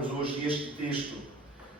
meditarmos hoje este texto.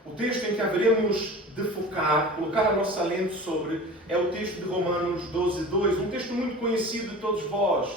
O texto em que haveremos de focar, colocar a nossa lente sobre, é o texto de Romanos 12:2, um texto muito conhecido de todos vós,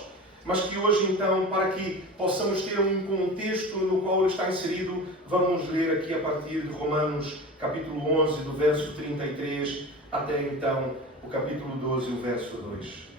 mas que hoje, então, para que possamos ter um contexto no qual ele está inserido, vamos ler aqui a partir de Romanos capítulo 11, do verso 33, até então o capítulo 12, o verso 2.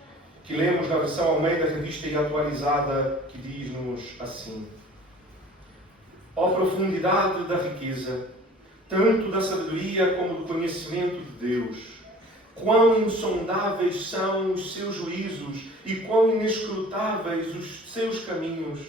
Que lemos na versão Almeida Revista e Atualizada, que diz-nos assim: ó profundidade da riqueza, tanto da sabedoria como do conhecimento de Deus! Quão insondáveis são os seus juízos e quão inescrutáveis os seus caminhos!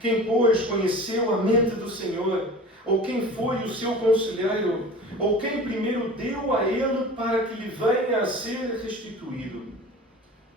Quem, pois, conheceu a mente do Senhor? Ou quem foi o seu conselheiro? Ou quem primeiro deu a ele para que lhe venha a ser restituído?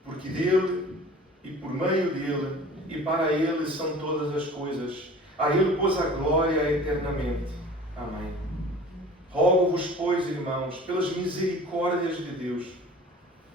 Porque dele, e por meio dele, e para ele são todas as coisas. A ele pôs a glória eternamente. Amém. Rogo-vos, pois, irmãos, pelas misericórdias de Deus,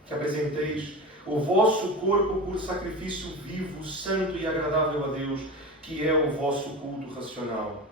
que apresenteis o vosso corpo por sacrifício vivo, santo e agradável a Deus, que é o vosso culto racional.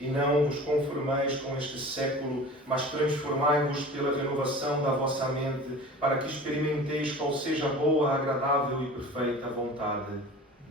E não vos conformeis com este século, mas transformai-vos pela renovação da vossa mente, para que experimenteis qual seja a boa, agradável e perfeita vontade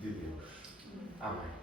de Deus. Amém.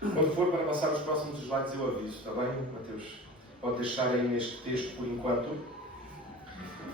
Quando for para passar os próximos slides, eu aviso, está bem, Mateus? Pode deixar aí neste texto por enquanto.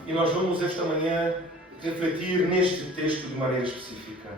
E nós vamos esta manhã refletir neste texto de maneira específica.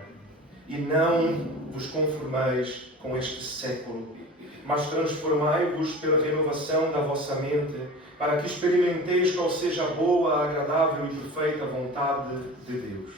E não vos conformeis com este século, mas transformai-vos pela renovação da vossa mente, para que experimenteis qual seja a boa, agradável e perfeita vontade de Deus.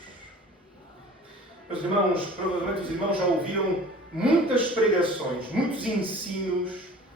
Meus irmãos, provavelmente os irmãos já ouviram muitas pregações, muitos ensinos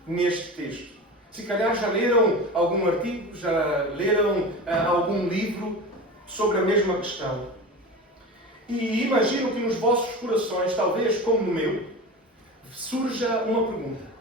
neste texto. Se calhar já leram algum artigo, já leram algum livro sobre a mesma questão. E imagino que nos vossos corações, talvez como no meu, surja uma pergunta.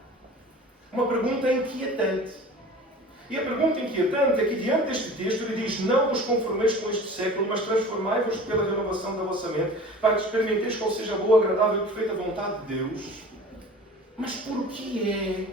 Uma pergunta inquietante. E a pergunta inquietante é que diante deste texto ele diz: não vos conformeis com este século, mas transformai-vos pela renovação da vossa mente, para que experimenteis qual seja a boa, agradável e perfeita vontade de Deus. Mas por que é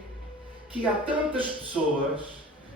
que há tantas pessoas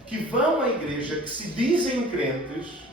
que vão à igreja, que se dizem crentes,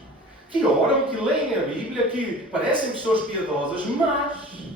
que oram, que leem a Bíblia, que parecem pessoas piedosas, mas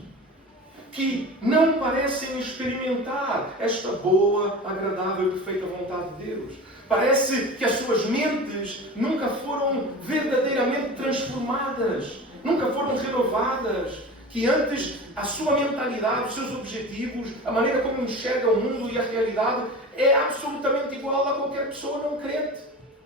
que não parecem experimentar esta boa, agradável e perfeita vontade de Deus? Parece que as suas mentes nunca foram verdadeiramente transformadas, nunca foram renovadas, que antes a sua mentalidade, os seus objetivos, a maneira como enxerga o mundo e a realidade é absolutamente igual a qualquer pessoa não crente.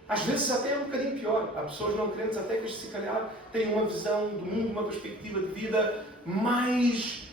Às vezes até é um bocadinho pior. Há pessoas não crentes até que se calhar têm uma visão do mundo, uma perspectiva de vida mais,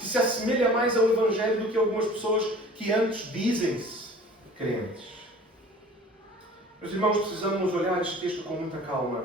que se assemelha mais ao Evangelho do que algumas pessoas que antes dizem-se crentes. Meus irmãos, precisamos olhar este texto com muita calma,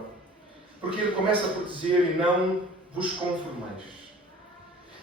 porque ele começa por dizer: e não vos conformeis.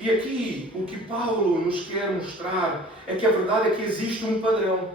E aqui o que Paulo nos quer mostrar é que a verdade é que existe um padrão,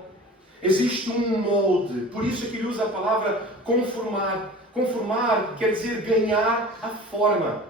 existe um molde. Por isso é que ele usa a palavra conformar. Conformar quer dizer ganhar a forma.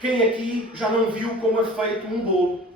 Quem aqui já não viu como é feito um bolo?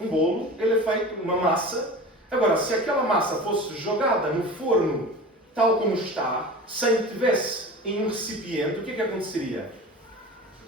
Um bolo, ele é feito uma massa. Agora, se aquela massa fosse jogada no forno tal como está, sem que tivesse em um recipiente, o que é que aconteceria?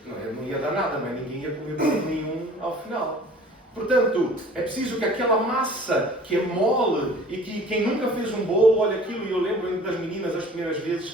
Não ia dar nada, mas ninguém ia comer bolo nenhum ao final. Portanto, é preciso que aquela massa que é mole e que quem nunca fez um bolo, olha aquilo, e eu lembro das meninas as primeiras vezes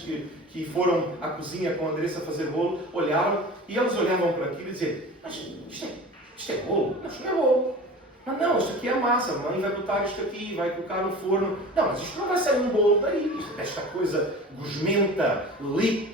que foram à cozinha com a Andressa fazer bolo, olharam e elas olhavam para aquilo e diziam: mas isto é bolo? Não, isto não é bolo. Mas não, isto aqui é a massa, a mãe vai botar isto aqui, vai colocar no forno. Não, mas isto não vai sair um bolo daí. Esta coisa gosmenta,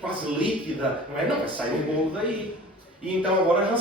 quase líquida, não é? Não vai sair um bolo daí. E então agora já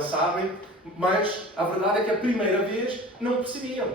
sabem, mas a verdade é que a primeira vez não percebiam.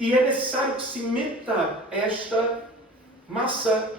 E é necessário que se meta esta massa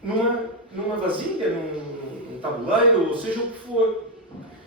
numa vasilha, num tabuleiro, ou seja o que for.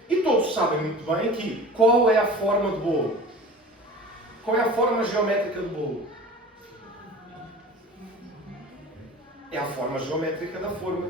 E todos sabem muito bem que qual é a forma do bolo? Qual é a forma geométrica do bolo? É a forma geométrica da forma.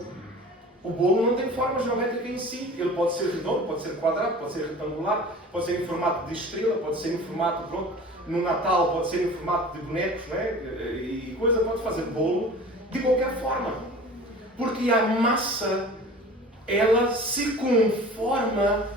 O bolo não tem forma geométrica em si. Ele pode ser redondo, pode ser quadrado, pode ser retangular, pode ser em formato de estrela, pode ser em formato, pronto, no Natal pode ser em formato de bonecos, não é? E coisa, pode fazer bolo de qualquer forma. Porque a massa, ela se conforma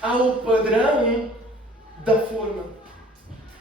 ao padrão da forma.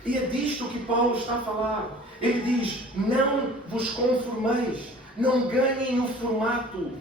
E é disto que Paulo está a falar. Ele diz, não vos conformeis, não ganhem o formato.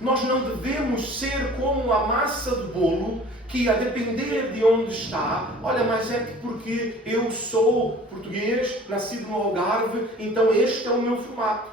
Nós não devemos ser como a massa de bolo, que a depender de onde está, olha, mas é que porque eu sou português, nascido no Algarve, então este é o meu formato.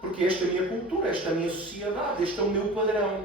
Porque esta é a minha cultura, esta é a minha sociedade, este é o meu padrão.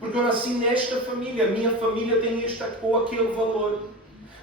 Porque eu nasci nesta família, a minha família tem este ou aquele valor.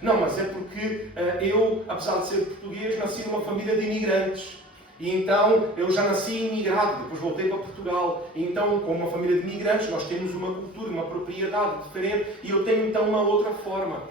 Não, mas é porque eu, apesar de ser português, nasci numa família de imigrantes. E então, eu já nasci imigrado, depois voltei para Portugal. E então, como uma família de imigrantes, nós temos uma cultura, uma propriedade diferente. E eu tenho então uma outra forma.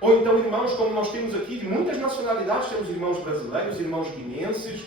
Ou então, irmãos, como nós temos aqui, de muitas nacionalidades, temos irmãos brasileiros, irmãos guineenses.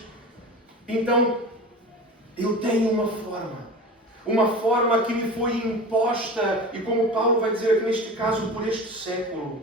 Então, eu tenho uma forma. Uma forma que me foi imposta, e como Paulo vai dizer aqui neste caso, por este século.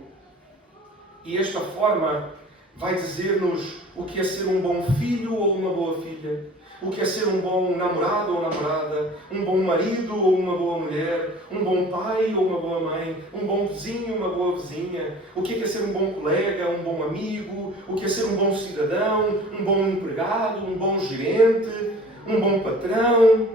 E esta forma vai dizer-nos o que é ser um bom filho ou uma boa filha, o que é ser um bom namorado ou namorada, um bom marido ou uma boa mulher, um bom pai ou uma boa mãe, um bom vizinho ou uma boa vizinha, o que é ser um bom colega, um bom amigo, o que é ser um bom cidadão, um bom empregado, um bom gerente, um bom patrão,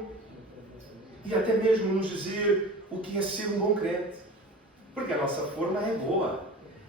e até mesmo nos dizer o que é ser um bom crente. Porque a nossa forma é boa.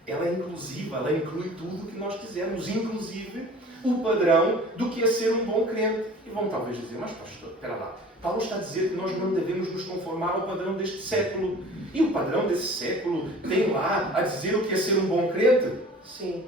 Ela é inclusiva, ela inclui tudo o que nós quisermos, inclusive o padrão do que é ser um bom crente. E vão talvez dizer, mas pastor, espera lá, Paulo está a dizer que nós não devemos nos conformar ao padrão deste século. E o padrão desse século tem lá a dizer o que é ser um bom crente? Sim.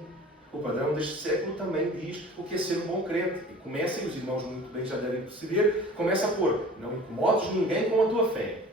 O padrão deste século também diz o que é ser um bom crente. E começa, e os irmãos muito bem já devem perceber, começa a pôr, não incomodes ninguém com a tua fé.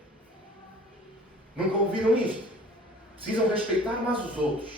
Nunca ouviram isto? Precisam respeitar mais os outros.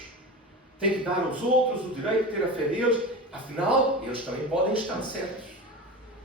Têm que dar aos outros o direito de ter a fé deles. Afinal, eles também podem estar certos.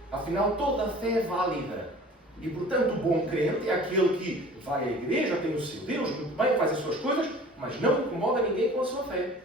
Afinal, toda a fé é válida. E, portanto, o bom crente é aquele que vai à igreja, tem o seu Deus, muito bem, faz as suas coisas, mas não incomoda ninguém com a sua fé.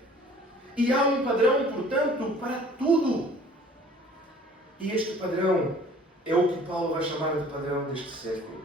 E há um padrão, portanto, para tudo. E este padrão é o que Paulo vai chamar de padrão deste século.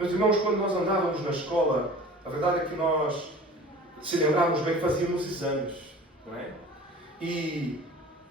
Meus irmãos, quando nós andávamos na escola, a verdade é que nós, se lembrarmos bem, fazíamos exames, não é? E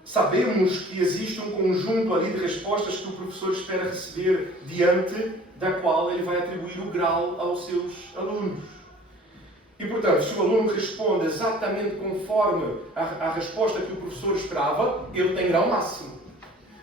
sabemos que existe um conjunto ali de respostas que o professor espera receber diante da qual ele vai atribuir o grau aos seus alunos. E, portanto, se o aluno responde exatamente conforme a resposta que o professor esperava, ele tem grau máximo.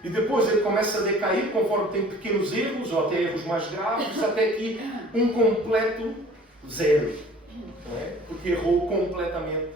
E depois ele começa a decair conforme tem pequenos erros, ou até erros mais graves, até que um completo zero. Não é? Porque errou completamente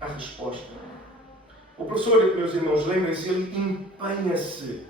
a resposta. O professor, meus irmãos, lembrem-se, ele empenha-se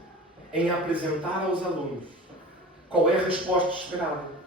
em apresentar aos alunos qual é a resposta esperada.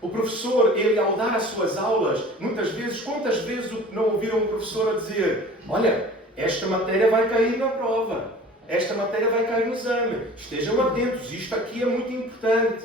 O professor, ele ao dar as suas aulas, muitas vezes, quantas vezes não ouviram um professor a dizer: olha, esta matéria vai cair na prova, esta matéria vai cair no exame, estejam atentos, isto aqui é muito importante.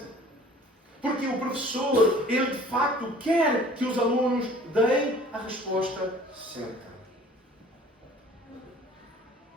Porque o professor, ele de facto quer que os alunos deem a resposta certa.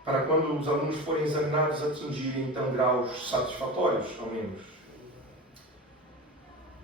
Para quando os alunos forem examinados, atingirem então graus satisfatórios, ao menos.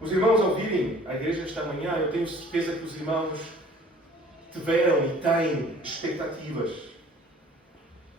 Os irmãos, ao virem à igreja esta manhã, eu tenho certeza que os irmãos tiveram e têm expectativas.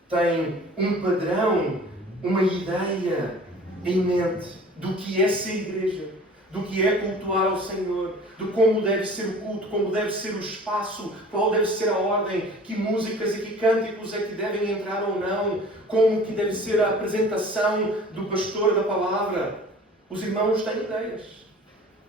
Têm um padrão, uma ideia em mente do que é ser igreja, do que é cultuar ao Senhor, de como deve ser o culto, como deve ser o espaço, qual deve ser a ordem, que músicas e que cânticos é que devem entrar ou não, como que deve ser a apresentação do pastor da palavra. Os irmãos têm ideias.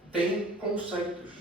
Têm conceitos.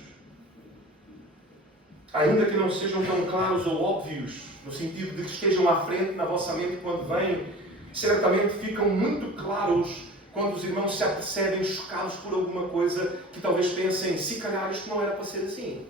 Ainda que não sejam tão claros ou óbvios, no sentido de que estejam à frente na vossa mente quando vêm, certamente ficam muito claros quando os irmãos se apercebem chocados por alguma coisa que talvez pensem, se calhar isto não era para ser assim.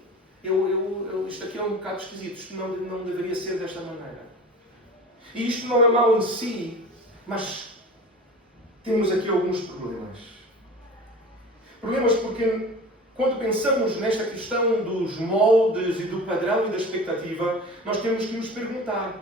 Isto aqui é um bocado esquisito, isto não deveria ser desta maneira. E isto não é mau em si, mas temos aqui alguns problemas. Problemas porque, quando pensamos nesta questão dos moldes e do padrão e da expectativa, nós temos que nos perguntar: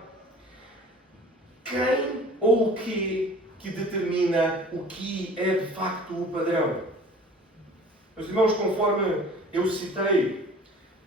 quem ou o que determina o que é de facto o padrão? Meus irmãos, conforme eu citei,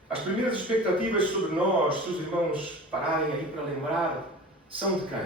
as primeiras expectativas sobre nós, se os irmãos pararem aí para lembrar, são de quem?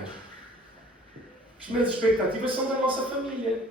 As primeiras expectativas são da nossa família.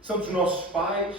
São dos nossos pais,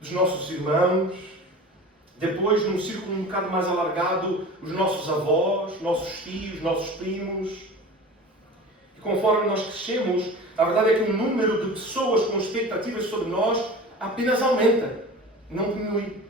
dos nossos irmãos. Depois, num círculo um bocado mais alargado, os nossos avós, nossos tios, nossos primos. E conforme nós crescemos, a verdade é que o número de pessoas com expectativas sobre nós apenas aumenta, não diminui.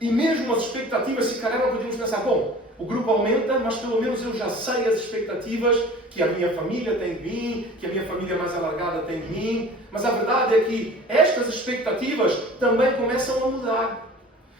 E mesmo as expectativas, se calhar não podemos pensar: bom, o grupo aumenta, mas pelo menos eu já sei as expectativas que a minha família tem de mim, que a minha família mais alargada tem de mim. Mas a verdade é que estas expectativas também começam a mudar.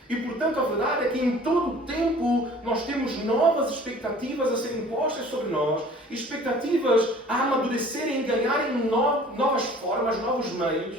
E, portanto, a verdade é que em todo o tempo nós temos novas expectativas a serem postas sobre nós, expectativas a amadurecerem e ganharem novas formas, novos meios,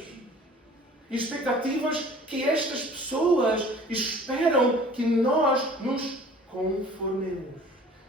expectativas que estas pessoas esperam que nós nos conformemos,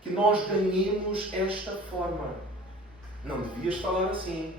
que nós ganhemos esta forma. Não devias falar assim.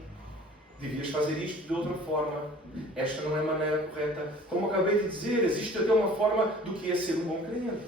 Devias fazer isto de outra forma. Esta não é a maneira correta. Como acabei de dizer, existe até uma forma do que é ser um bom crente.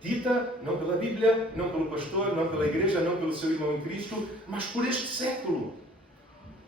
Dita não pela Bíblia, não pelo pastor, não pela igreja, não pelo seu irmão em Cristo, mas por este século.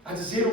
A dizer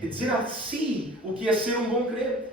dizer a si o que é ser um bom crente.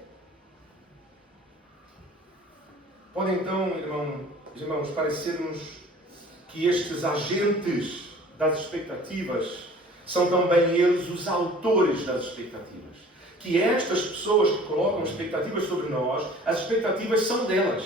Pode então, irmãos, parecer-nos que estes agentes das expectativas são também eles os autores das expectativas. Que estas pessoas que colocam expectativas sobre nós, as expectativas são delas.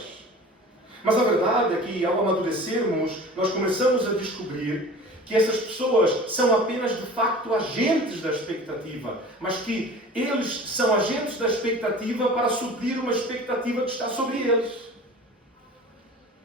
Mas a verdade é que, ao amadurecermos, nós começamos a descobrir que essas pessoas são apenas, de facto, agentes da expectativa, mas que eles são agentes da expectativa para suprir uma expectativa que está sobre eles.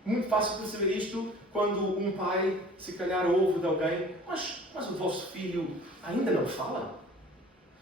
Muito fácil perceber isto quando um pai, se calhar, ouve de alguém: mas o vosso filho ainda não fala?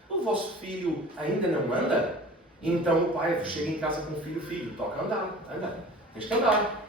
O vosso filho ainda não anda? E então o pai chega em casa com o filho, toca andar, anda. Tens que andar,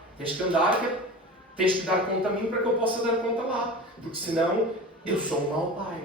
tens que dar conta a mim para que eu possa dar conta lá. Porque senão eu sou um mau pai.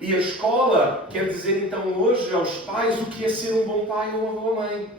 E a escola quer dizer então hoje aos pais o que é ser um bom pai ou uma boa mãe.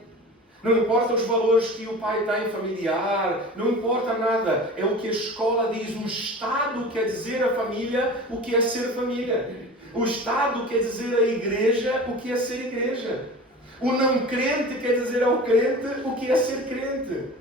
Não importa os valores que o pai tem familiar, não importa nada. É o que a escola diz. O Estado quer dizer à família o que é ser família. O Estado quer dizer à igreja o que é ser igreja. O não crente quer dizer ao crente o que é ser crente.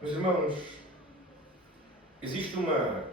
Meus irmãos, existe uma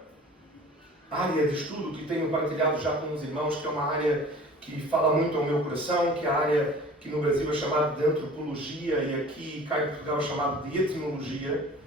área de estudo que tenho partilhado já com os irmãos, que é uma área que fala muito ao meu coração, que é a área que no Brasil é chamada de antropologia e aqui cá em Portugal é chamada de etnologia,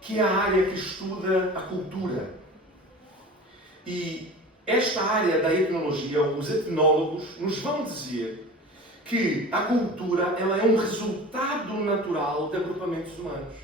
que é a área que estuda a cultura. E esta área da etnologia, os etnólogos, nos vão dizer que a cultura ela é um resultado natural de agrupamentos humanos.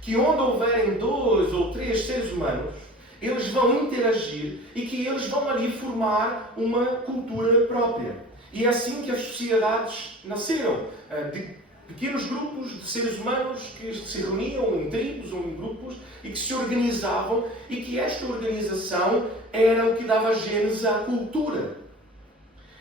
Que onde houverem 2 ou 3 seres humanos, eles vão interagir e que eles vão ali formar uma cultura própria. E é assim que as sociedades nasceram, de pequenos grupos de seres humanos que se reuniam em tribos ou em grupos e que se organizavam, e que esta organização era o que dava gênese à cultura.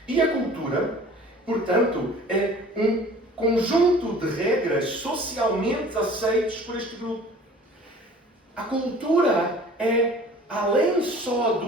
E a cultura, portanto, é um conjunto de regras socialmente aceitas por este grupo. A cultura é, além só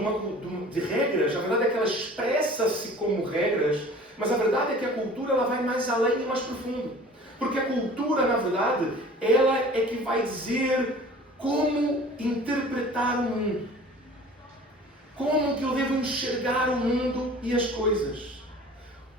de regras, a verdade é que ela expressa-se como regras, mas a verdade é que a cultura ela vai mais além e mais profundo. Porque a cultura, na verdade, ela é que vai dizer como interpretar o mundo. Como que eu devo enxergar o mundo e as coisas.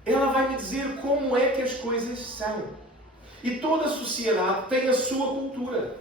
Ela vai me dizer como é que as coisas são. E toda a sociedade tem a sua cultura.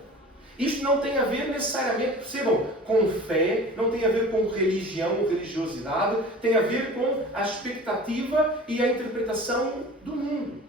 Isto não tem a ver necessariamente, percebam, com fé, não tem a ver com religião ou religiosidade, tem a ver com a expectativa e a interpretação do mundo.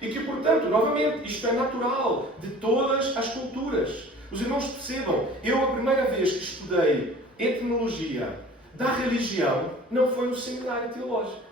E que, portanto, novamente, isto é natural de todas as culturas. Os irmãos percebam, eu a primeira vez que estudei etnologia da religião não foi no seminário teológico.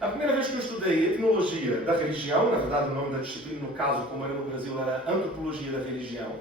A primeira vez que eu estudei etnologia da religião, na verdade o nome da disciplina, no caso, como era no Brasil, era Antropologia da Religião,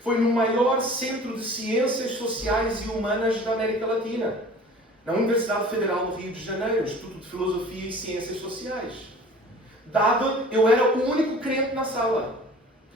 foi no maior centro de ciências sociais e humanas da América Latina, na Universidade Federal do Rio de Janeiro, Instituto de Filosofia e Ciências Sociais. Dado, eu era o único crente na sala.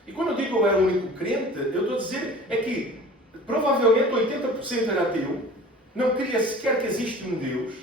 E quando eu digo que eu era o único crente, eu estou a dizer é que provavelmente 80% era ateu, não queria sequer que existe um Deus.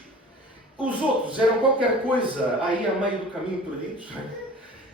Os outros eram qualquer coisa aí a meio do caminho perdidos.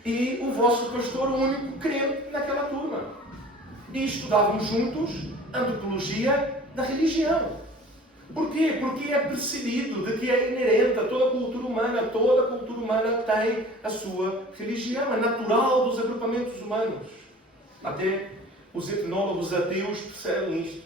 E o vosso pastor, o único crente naquela turma. E estudávamos juntos Antropologia da Religião. Porquê? Porque é percebido de que é inerente a toda a cultura humana. Toda a cultura humana tem a sua religião. É natural dos agrupamentos humanos. Até os etnólogos ateus percebem isto.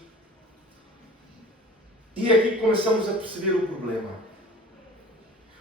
E é aqui que começamos a perceber o problema.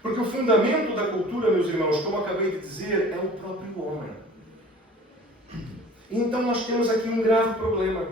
Porque o fundamento da cultura, meus irmãos, como acabei de dizer, é o próprio homem. E então nós temos aqui um grave problema.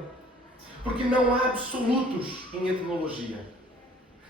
Porque não há absolutos em etnologia.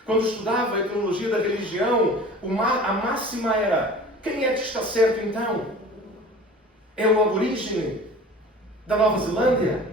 Quando estudava a etnologia da religião, a máxima era: quem é que está certo então? É o aborígene da Nova Zelândia?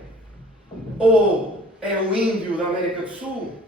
Ou é o índio da América do Sul?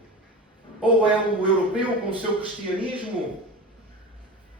Ou é o europeu com o seu cristianismo?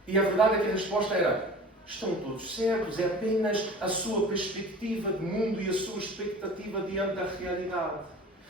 E a verdade é que a resposta era: estão todos certos, é apenas a sua perspectiva de mundo e a sua expectativa diante da realidade.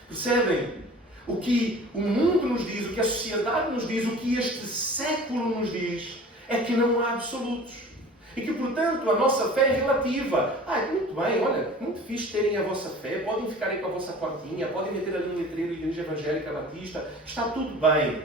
Percebem? O que o mundo nos diz, o que a sociedade nos diz, o que este século nos diz, é que não há absolutos. E que, portanto, a nossa fé é relativa. Muito bem, olha, muito fixe terem a vossa fé, podem ficar aí com a vossa quartinha, podem meter ali um letreiro Igreja Evangélica Batista, está tudo bem.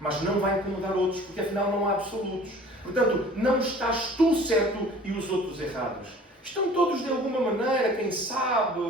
Mas não vai incomodar outros, porque afinal não há absolutos. Portanto, não estás tu certo e os outros errados. Estão todos de alguma maneira, quem sabe.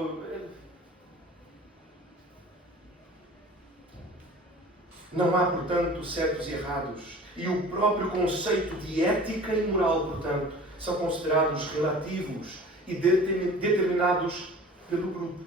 Não há, portanto, certos e errados. E o próprio conceito de ética e moral, portanto, são considerados relativos e determinados pelo grupo.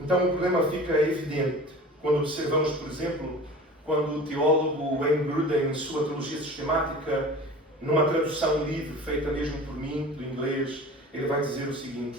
Então o problema fica evidente quando observamos, por exemplo, quando o teólogo Wayne Grudem, em sua teologia sistemática, numa tradução livre, feita mesmo por mim, do inglês, ele vai dizer o seguinte: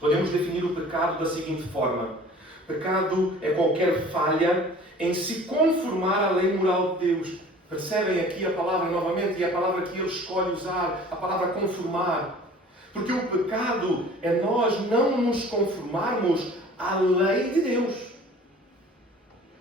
podemos definir o pecado da seguinte forma: pecado é qualquer falha em se conformar à lei moral de Deus. Percebem aqui a palavra novamente, e a palavra que ele escolhe usar, a palavra conformar. Porque o pecado é nós não nos conformarmos à lei de Deus.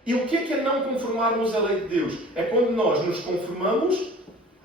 E o que é não conformarmos à lei de Deus? É quando nós nos conformamos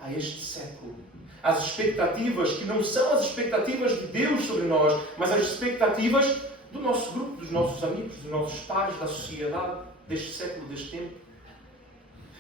a este século. Às expectativas que não são as expectativas de Deus sobre nós, mas as expectativas do nosso grupo, dos nossos amigos, dos nossos pares, da sociedade, deste século, deste tempo.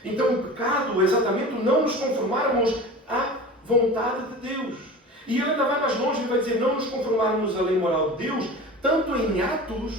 Então o pecado é exatamente o não nos conformarmos à vontade de Deus. E ele ainda vai mais longe e vai dizer: não nos conformarmos à lei moral de Deus, tanto em atos,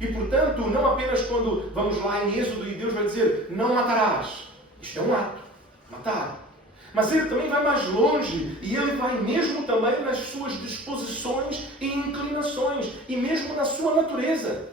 e portanto, não apenas quando vamos lá em Êxodo e Deus vai dizer: não matarás. Isto é um ato, matar. Mas ele também vai mais longe, e ele vai mesmo também nas suas disposições e inclinações, e mesmo na sua natureza.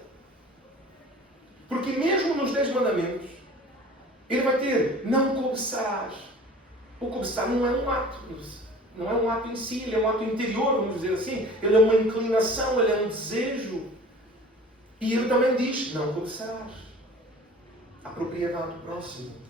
Porque mesmo nos 10 mandamentos, ele vai ter: não cobiçarás. O cobiçar não é um ato. Não é um ato em si, ele é um ato interior, vamos dizer assim. Ele é uma inclinação, ele é um desejo. E ele também diz: não cobiçarás. A propriedade do próximo.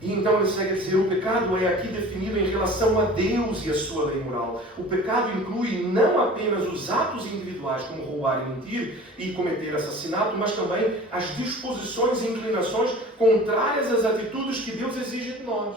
E então ele segue a dizer: o pecado é aqui definido em relação a Deus e a sua lei moral. O pecado inclui não apenas os atos individuais, como roubar e mentir e cometer assassinato, mas também as disposições e inclinações contrárias às atitudes que Deus exige de nós.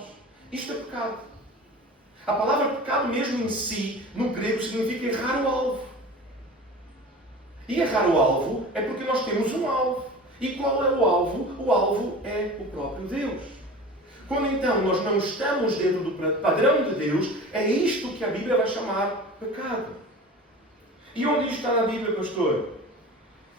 Isto é pecado. A palavra pecado mesmo em si, no grego, significa errar o alvo. E errar o alvo é porque nós temos um alvo. E qual é o alvo? O alvo é o próprio Deus. Quando então nós não estamos dentro do padrão de Deus, é isto que a Bíblia vai chamar pecado. E onde isto está na Bíblia, pastor?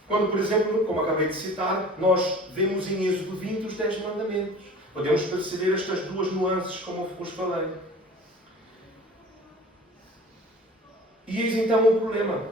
Quando, por exemplo, como acabei de citar, nós vemos em Êxodo 20 os 10 mandamentos. Podemos perceber estas duas nuances, como vos falei. E eis então o problema.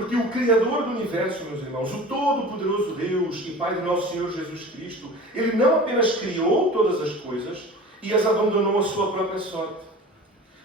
Porque o Criador do Universo, meus irmãos, o Todo-Poderoso Deus e Pai de nosso Senhor Jesus Cristo, Ele não apenas criou todas as coisas e as abandonou à sua própria sorte.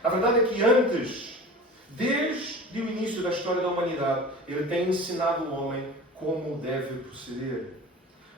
A verdade é que antes, desde o início da história da humanidade, Ele tem ensinado o homem como deve proceder,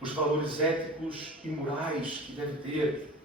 os valores éticos e morais que deve ter.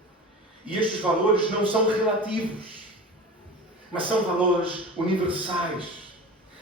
E estes valores não são relativos, mas são valores universais,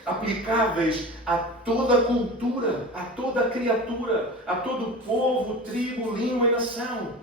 aplicáveis a toda a cultura, a toda a criatura, a todo o povo, tribo, língua e nação.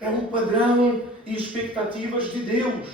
É o padrão e expectativas de Deus.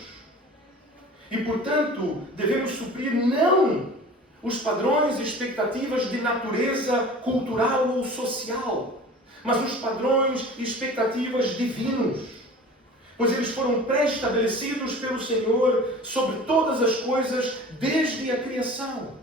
E, portanto, devemos suprir não os padrões e expectativas de natureza cultural ou social, mas os padrões e expectativas divinos, pois eles foram pré-estabelecidos pelo Senhor sobre todas as coisas desde a criação.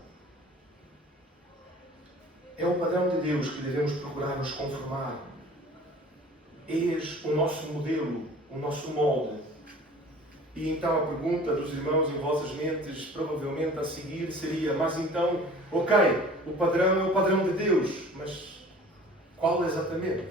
É o padrão de Deus que devemos procurar nos conformar. Eis o nosso modelo, o nosso molde. E então a pergunta dos irmãos em vossas mentes, provavelmente a seguir, seria: mas então, ok, o padrão é o padrão de Deus, mas qual exatamente?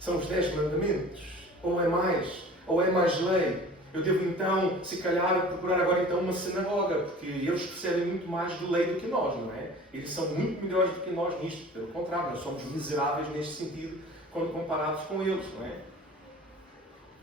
São os 10 mandamentos? Ou é mais? Ou é mais lei? Eu devo então, se calhar, procurar agora então uma sinagoga, porque eles percebem muito mais de lei do que nós, não é? Eles são muito melhores do que nós nisto. Pelo contrário, nós somos miseráveis neste sentido quando comparados com eles, não é?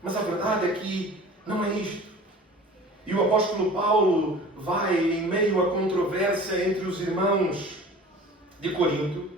Mas a verdade é que não é isto. E o apóstolo Paulo vai, em meio à controvérsia entre os irmãos de Corinto,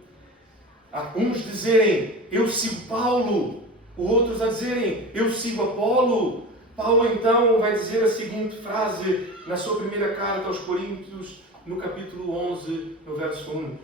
uns dizerem: eu sigo Paulo, outros a dizerem: eu sigo Apolo. Paulo então vai dizer a seguinte frase na sua primeira carta aos Coríntios, no capítulo 11, no verso 1: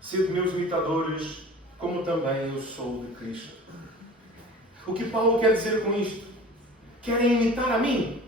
sede meus imitadores, como também eu sou de Cristo. O que Paulo quer dizer com isto? Querem imitar a mim?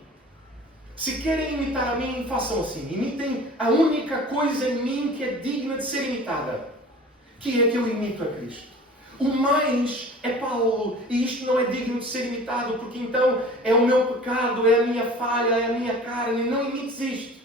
Se querem imitar a mim, façam assim. Imitem a única coisa em mim que é digna de ser imitada, que é que eu imito a Cristo. O mais é Paulo, e isto não é digno de ser imitado, porque então é o meu pecado, é a minha falha, é a minha carne. Não imites isto.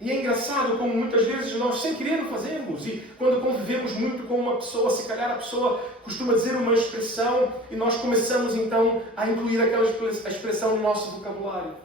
E é engraçado como muitas vezes nós sem querer fazemos. E quando convivemos muito com uma pessoa, se calhar a pessoa costuma dizer uma expressão e nós começamos então a incluir aquela expressão no nosso vocabulário.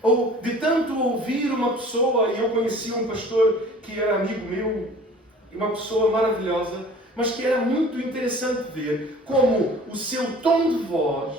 Ou de tanto ouvir uma pessoa, e eu conheci um pastor que era amigo meu, uma pessoa maravilhosa, mas que era muito interessante ver como o seu tom de voz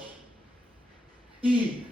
e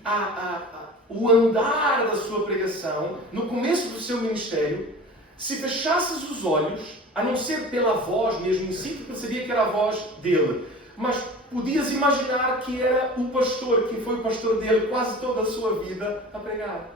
o andar da sua pregação, no começo do seu ministério, se fechasses os olhos, a não ser pela voz mesmo em si, que percebia que era a voz dele, mas podias imaginar que era o pastor, que foi o pastor dele quase toda a sua vida a pregar.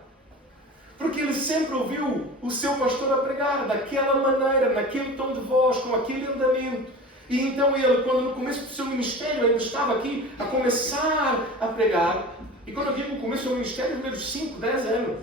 Porque ele sempre ouviu o seu pastor a pregar daquela maneira, naquele tom de voz, com aquele andamento. E então ele, quando no começo do seu ministério ainda estava aqui a começar a pregar, e quando eu digo o começo do ministério, nos primeiros 5, 10 anos,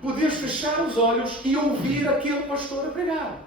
podias fechar os olhos e ouvir aquele pastor a pregar.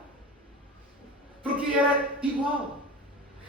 Porque era igual.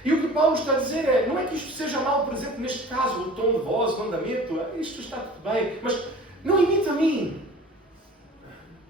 E o que Paulo está a dizer é, não é que isto seja mal, por exemplo, neste caso, o tom de voz, o andamento, isto está tudo bem, mas não imita a mim.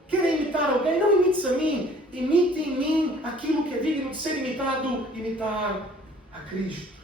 Querem imitar alguém? Não imites a mim. Imite em mim aquilo que é digno de ser imitado, imitar a Cristo.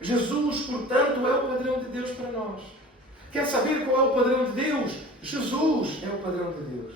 Jesus, portanto, é o padrão de Deus para nós. Quer saber qual é o padrão de Deus? Jesus é o padrão de Deus.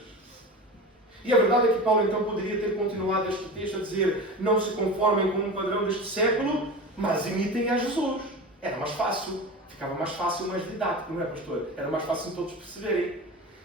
E a verdade é que Paulo então poderia ter continuado este texto a dizer: não se conformem com um padrão deste século, mas imitem a Jesus. Era mais fácil, ficava mais fácil, mais didático, não é, pastor? Era mais fácil todos perceberem.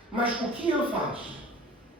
Mas o que ele faz?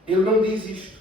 Ele não diz isto.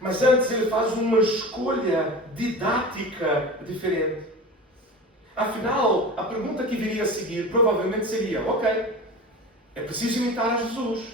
Mas antes ele faz uma escolha didática diferente. Afinal, a pergunta que viria a seguir provavelmente seria: ok, é preciso imitar a Jesus.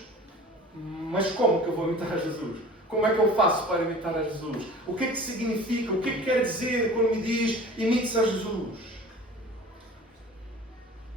Mas como que eu vou imitar a Jesus? Como é que eu faço para imitar a Jesus? O que é que significa? O que é que quer dizer quando me diz imites a Jesus?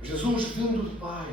Jesus vindo do Pai,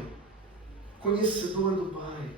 conhecedor do Pai,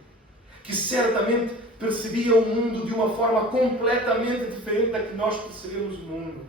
que certamente percebia o mundo de uma forma completamente diferente da que nós percebemos o mundo,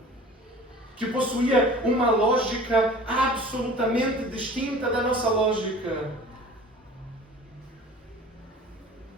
que possuía uma lógica absolutamente distinta da nossa lógica.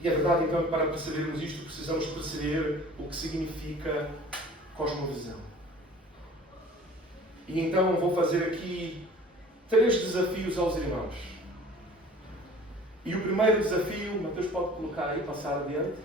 E é verdade, então, que para percebermos isto, precisamos perceber o que significa cosmovisão. E então vou fazer aqui 3 desafios aos irmãos. E o primeiro desafio, Mateus pode colocar aí, passar adiante.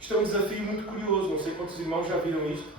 Isto é um desafio muito curioso, não sei quantos irmãos já viram isto.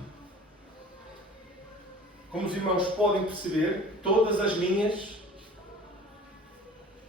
Como os irmãos podem perceber, todas as linhas,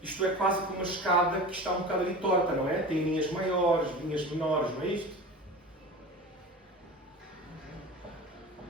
isto é quase como uma escada que está um bocado ali torta, não é? Tem linhas maiores, linhas menores, não é isto?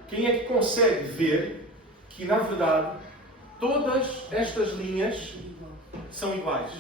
Quem é que consegue ver que, na verdade, todas estas linhas são iguais?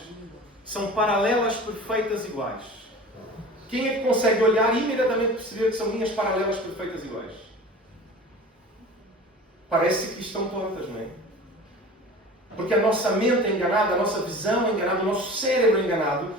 São paralelas perfeitas iguais. Quem é que consegue olhar e imediatamente perceber que são linhas paralelas perfeitas iguais? Parece que estão tortas, não é? Porque a nossa mente é enganada, a nossa visão é enganada, o nosso cérebro é enganado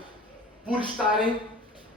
por estarem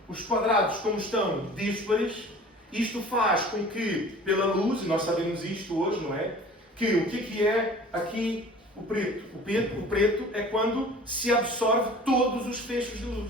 os quadrados como estão díspares. Isto faz com que, pela luz, e nós sabemos isto hoje, não é? Que o que é aqui o preto? O preto é quando se absorve todos os feixes de luz.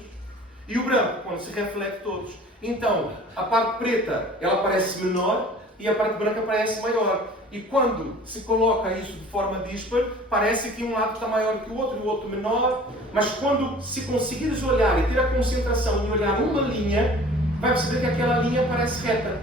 E o branco, quando se reflete todos. Então, a parte preta, ela parece menor e a parte branca parece maior. E quando se coloca isso de forma díspar, parece que um lado está maior que o outro menor. Mas quando se conseguires olhar e ter a concentração em olhar uma linha, vai perceber que aquela linha parece reta.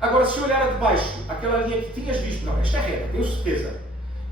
Agora, se olhar a de baixo, aquela linha que tinhas visto, não, esta é reta, tenho certeza.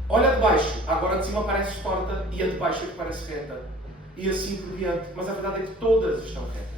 Olha de baixo, agora de cima parece torta e a de baixo é que parece reta. E assim por diante. Mas a verdade é que todas estão retas.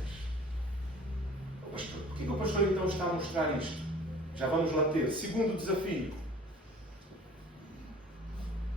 Porquê que o pastor então está a mostrar isto? Já vamos lá ter. Segundo desafio.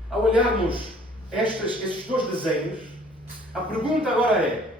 Ao olharmos estes 2 desenhos, a pergunta agora é,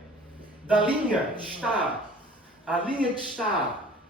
da linha que está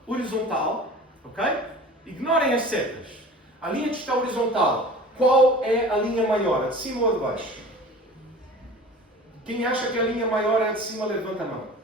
horizontal, ok? Ignorem as setas. A linha que está horizontal, qual é a linha maior? A de cima ou a de baixo? Quem acha que a linha maior é a de cima, levanta a mão.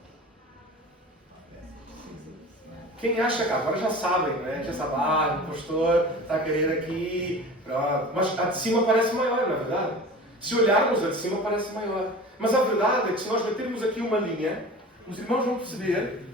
Quem acha que agora já sabem, né? Já sabe, o pastor está a querer aqui. Pronto. Mas a de cima parece maior, não é verdade? Se olharmos, a de cima parece maior. Mas a verdade é que se nós metermos aqui uma linha, os irmãos vão perceber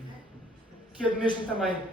que é do mesmo tamanho.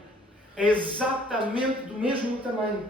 É exatamente do mesmo tamanho.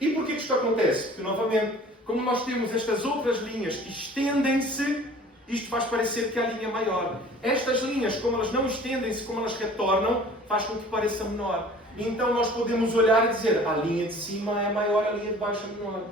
E porquê que isto acontece? Porque, novamente, como nós temos estas outras linhas que estendem-se, isto faz parecer que a linha é maior. Estas linhas, como elas não estendem-se, como elas retornam, faz com que pareça menor. Então nós podemos olhar e dizer, a linha de cima é maior, a linha de baixo é menor.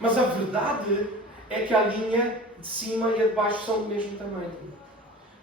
Mas a verdade é que a linha de cima e a de baixo são do mesmo tamanho.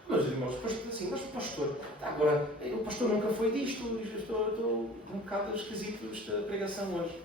Meus irmãos, assim, mas pastor, agora, o pastor nunca foi disto, estou um bocado esquisito esta pregação hoje.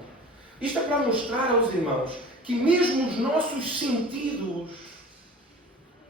Isto é para mostrar aos irmãos que mesmo os nossos sentidos,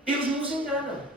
eles nos enganam.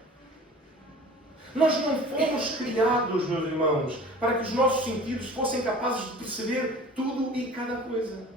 Nós não fomos criados, meus irmãos, para que os nossos sentidos fossem capazes de perceber tudo e cada coisa.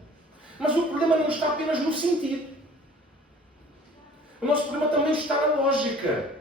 Mas o problema não está apenas no sentido. O nosso problema também está na lógica.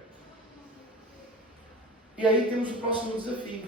E aí temos o próximo desafio,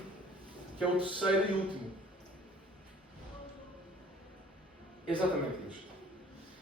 que é o terceiro e último. Exatamente isto.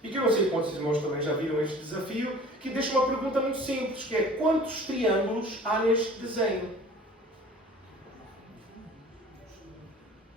E que eu não sei quantos irmãos também já viram este desafio, que deixa uma pergunta muito simples, que é: quantos triângulos há neste desenho?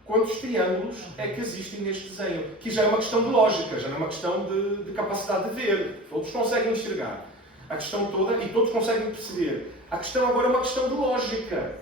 Quantos triângulos é que existem neste desenho? Que já é uma questão de lógica, já não é uma questão de capacidade de ver. Todos conseguem enxergar. A questão toda, e todos conseguem perceber. A questão agora é uma questão de lógica.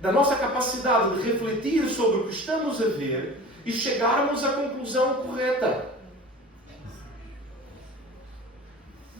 Da nossa capacidade de refletir sobre o que estamos a ver e chegarmos à conclusão correta.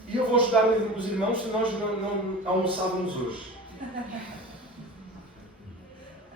E eu vou ajudar os irmãos se nós não almoçávamos hoje.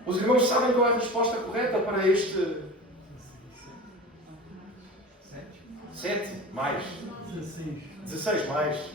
Os irmãos sabem qual é a resposta correta para este... 7? Mais. 16 mais.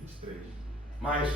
23. Mais.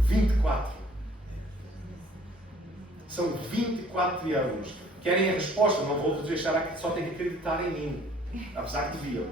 24. São 24 triângulos. Querem a resposta? Não vou deixar aqui, só tem que acreditar em mim. Apesar que deviam.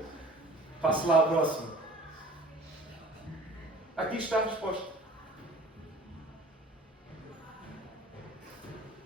Passo lá ao próximo. Aqui está a resposta.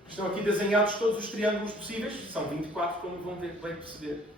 Estão aqui desenhados todos os triângulos possíveis. São 24, como vão ver, bem perceber.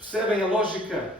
Percebem a lógica?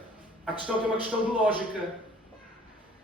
A questão é uma questão de lógica.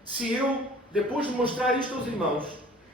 Se eu, depois de mostrar isto aos irmãos,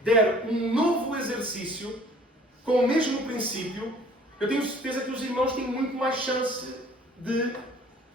der um novo exercício com o mesmo princípio, eu tenho certeza que os irmãos têm muito mais chance de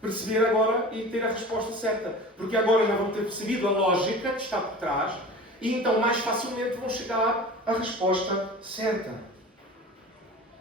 perceber agora e ter a resposta certa. Porque agora já vão ter percebido a lógica que está por trás e então mais facilmente vão chegar à resposta certa.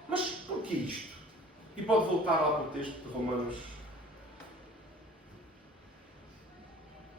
Mas por que isto? E pode voltar lá para o texto de Romanos.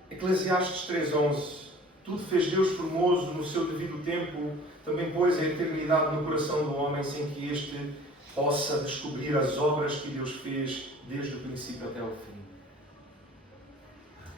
Eclesiastes 3:11. Tudo fez Deus formoso no seu devido tempo, também pôs a eternidade no coração do homem, sem que este possa descobrir as obras que Deus fez desde o princípio até ao fim.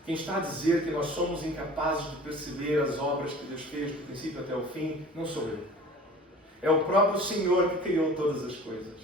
Quem está a dizer que nós somos incapazes de perceber as obras que Deus fez do princípio até ao fim, não sou eu. É o próprio Senhor que criou todas as coisas.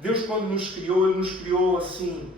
Deus, quando nos criou, Ele nos criou assim.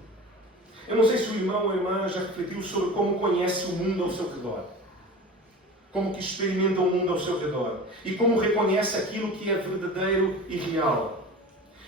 Eu não sei se o irmão ou a irmã já refletiu sobre como conhece o mundo ao seu redor. Como que experimenta o mundo ao seu redor. E como reconhece aquilo que é verdadeiro e real.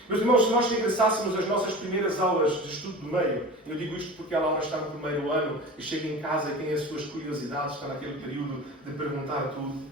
Meus irmãos, se nós regressássemos às nossas primeiras aulas de estudo do meio, eu digo isto porque a Laura está no primeiro ano e chega em casa e tem as suas curiosidades, está naquele período de perguntar tudo.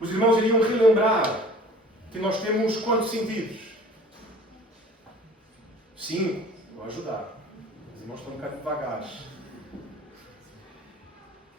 Os irmãos iriam relembrar que nós temos quantos sentidos? 5. Vou ajudar. Os irmãos estão um bocado devagar.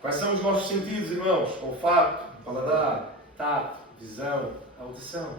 Quais são os nossos sentidos, irmãos? Olfato, paladar, tato, visão, audição.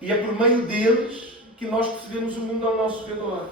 E é por meio deles que nós percebemos o mundo ao nosso redor.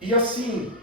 E assim,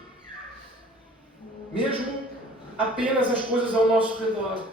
mesmo apenas as coisas ao nosso redor.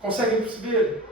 Conseguem perceber?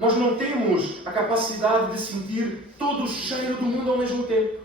Nós não temos a capacidade de sentir todo o cheiro do mundo ao mesmo tempo.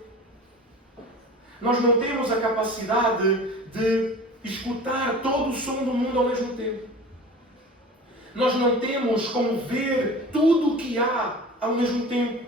Nós não temos a capacidade de escutar todo o som do mundo ao mesmo tempo. Nós não temos como ver tudo o que há ao mesmo tempo.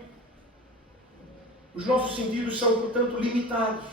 Os nossos sentidos são, portanto, limitados.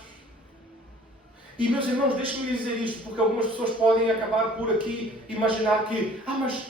E, meus irmãos, deixem-me dizer isto, porque algumas pessoas podem acabar por aqui imaginar que, mas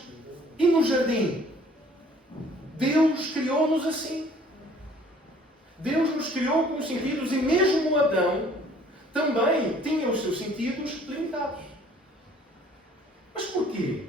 e no jardim? Deus criou-nos assim. Deus nos criou com os sentidos e mesmo Adão também tinha os seus sentidos limitados. Mas porquê?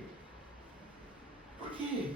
Porquê?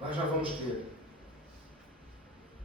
Lá já vamos ter.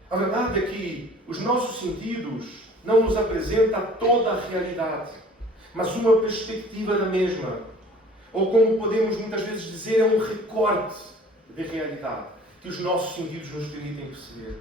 A verdade é que os nossos sentidos não nos apresentam toda a realidade, mas uma perspectiva da mesma. Ou como podemos muitas vezes dizer, é um recorte de realidade que os nossos sentidos nos permitem perceber.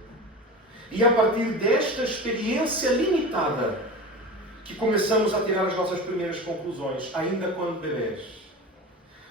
E é a partir desta experiência limitada que começamos a tirar as nossas primeiras conclusões, ainda quando bebês.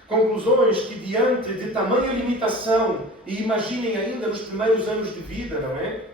Conclusões que, diante de tamanha limitação, e imaginem ainda nos primeiros anos de vida, não é?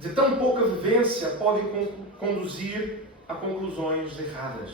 De tão pouca vivência, podem conduzir a conclusões erradas.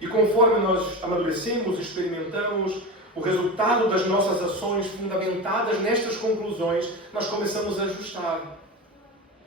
E conforme nós amadurecemos, experimentamos o resultado das nossas ações fundamentadas nestas conclusões, nós começamos a ajustar.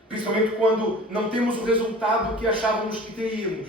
Principalmente quando não temos o resultado que achávamos que teríamos.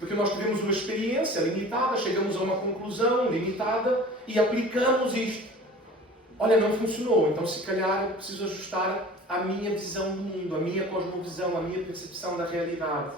Porque nós tivemos uma experiência limitada, chegamos a uma conclusão limitada e aplicamos isto. Olha, não funcionou, então se calhar eu preciso ajustar a minha visão do mundo, a minha cosmovisão, a minha percepção da realidade.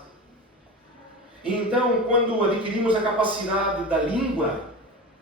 E então, quando adquirimos a capacidade da língua,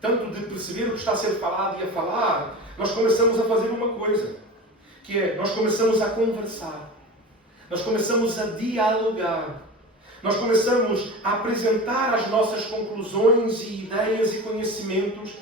tanto de perceber o que está a ser falado e a falar, nós começamos a fazer uma coisa, que é, nós começamos a conversar, nós começamos a dialogar, nós começamos a apresentar as nossas conclusões e ideias e conhecimentos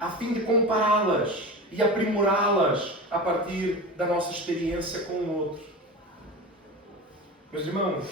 a fim de compará-las e aprimorá-las a partir da nossa experiência com o outro. Meus irmãos,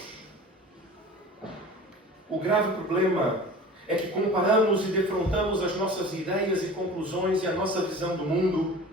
o grave problema é que comparamos e defrontamos as nossas ideias e conclusões e a nossa visão do mundo,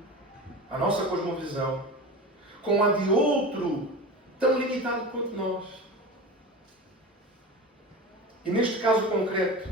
a nossa cosmovisão, com a de outro tão limitado quanto nós. E neste caso concreto,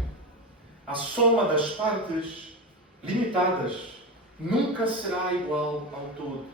a soma das partes limitadas nunca será igual ao todo.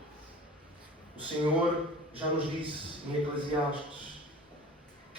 O Senhor já nos disse em Eclesiastes: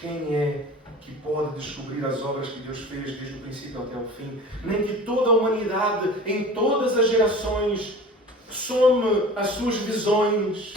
quem é que pode descobrir as obras que Deus fez desde o princípio até o fim? Nem que toda a humanidade, em todas as gerações, some as suas visões,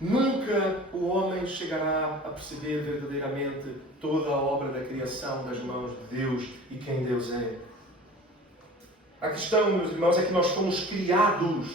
nunca o homem chegará a perceber verdadeiramente toda a obra da criação das mãos de Deus e quem Deus é. A questão, meus irmãos, é que nós fomos criados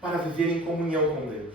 para viver em comunhão com Deus.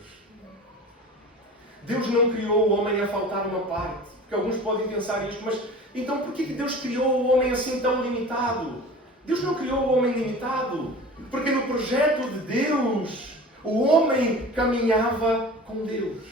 Deus não criou o homem a faltar uma parte. Porque alguns podem pensar isto, mas então por que Deus criou o homem assim tão limitado? Deus não criou o homem limitado, porque no projeto de Deus, o homem caminhava com Deus.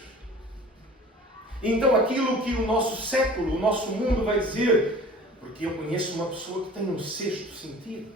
Então aquilo que o nosso século, o nosso mundo vai dizer, porque eu conheço uma pessoa que tem um sexto sentido.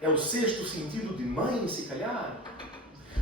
É o sexto sentido de mãe, se calhar.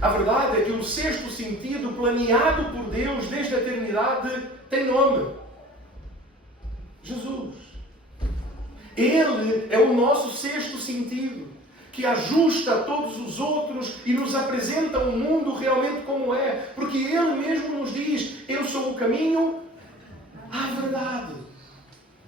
A verdade é que o sexto sentido, planeado por Deus desde a eternidade, tem nome. Jesus. Ele é o nosso sexto sentido, que ajusta todos os outros e nos apresenta o mundo realmente como é. Porque Ele mesmo nos diz, eu sou o caminho, a verdade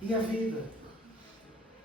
e a vida.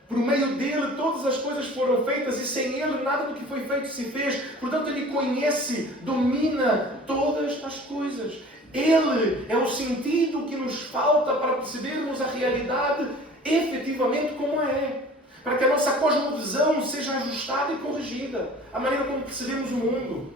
Por meio dele todas as coisas foram feitas e sem ele nada do que foi feito se fez. Portanto, ele conhece, domina todas as coisas. Ele é o sentido que nos falta para percebermos a realidade efetivamente como é. Para que a nossa cosmovisão seja ajustada e corrigida. A maneira como percebemos o mundo.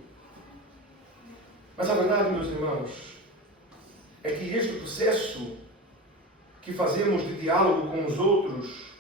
Mas a verdade, meus irmãos, é que este processo que fazemos de diálogo com os outros,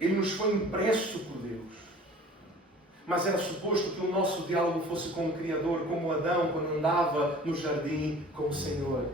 ele nos foi impresso por Deus. Mas era suposto que o nosso diálogo fosse com o Criador, como Adão, quando andava no jardim com o Senhor.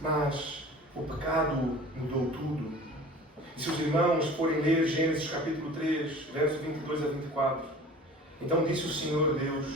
Mas o pecado mudou tudo. E se os irmãos forem ler Gênesis capítulo 3, versos 22 a 24, então disse o Senhor Deus,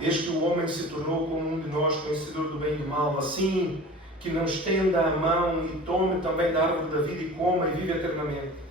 eis que o homem se tornou como um de nós, conhecedor do bem e do mal, assim que não estenda a mão e tome também da árvore da vida e coma e vive eternamente.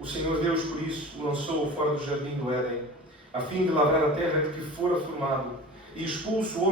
O Senhor Deus, por isso, o lançou fora do jardim do Éden, a fim de lavrar a terra de que fora formado. E expulso o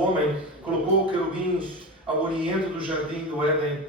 homem, colocou querubins ao oriente do jardim do Éden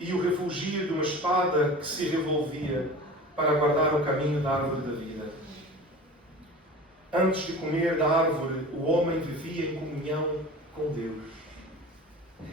e o refugia de uma espada que se revolvia para guardar o caminho da árvore da vida. Antes de comer da árvore, o homem vivia em comunhão com Deus.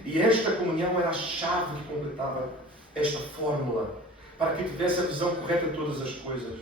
E esta comunhão era a chave que completava esta fórmula para que tivesse a visão correta de todas as coisas.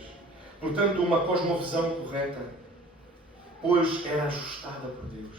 Portanto, uma cosmovisão correta, pois era ajustada por Deus.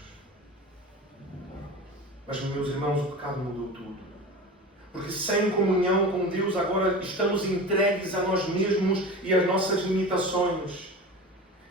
Mas, meus irmãos, o pecado mudou tudo. Porque sem comunhão com Deus, agora estamos entregues a nós mesmos e às nossas limitações.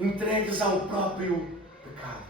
Entregues ao próprio pecado.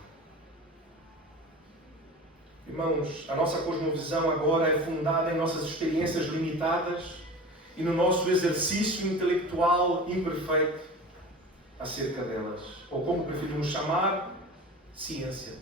Irmãos, a nossa cosmovisão agora é fundada em nossas experiências limitadas e no nosso exercício intelectual imperfeito acerca delas. Ou como preferimos chamar, ciência.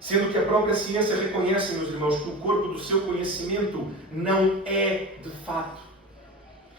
Sendo que a própria ciência reconhece, meus irmãos, que o corpo do seu conhecimento não é de fato.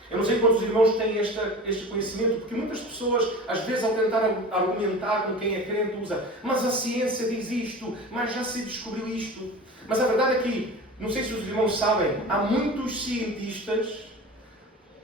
Eu não sei quantos irmãos têm este conhecimento, porque muitas pessoas, às vezes, ao tentar argumentar com quem é crente, usa, mas a ciência diz isto, mas já se descobriu isto. Mas a verdade é que, não sei se os irmãos sabem, há muitos cientistas,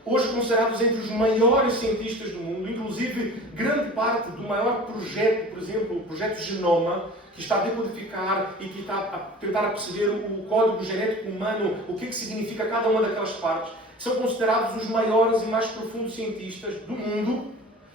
hoje considerados entre os maiores cientistas do mundo, inclusive grande parte do maior projeto, por exemplo, o projeto Genoma, que está a decodificar e que está a tentar perceber o código genético humano, o que significa cada uma daquelas partes, são considerados os maiores e mais profundos cientistas do mundo.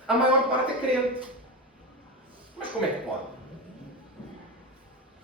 A maior parte é crente. Mas como é que pode?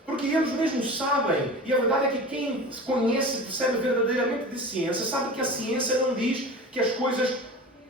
Porque eles mesmos sabem, e a verdade é que quem conhece e percebe verdadeiramente de ciência, sabe que a ciência não diz que as coisas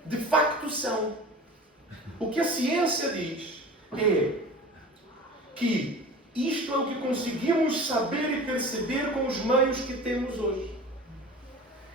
de facto são. O que a ciência diz é que isto é o que conseguimos saber e perceber com os meios que temos hoje.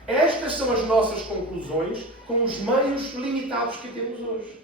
Estas são as nossas conclusões com os meios limitados que temos hoje.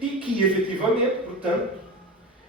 E que, efetivamente, portanto,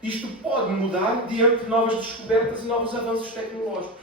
isto pode mudar diante de novas descobertas e novos avanços tecnológicos.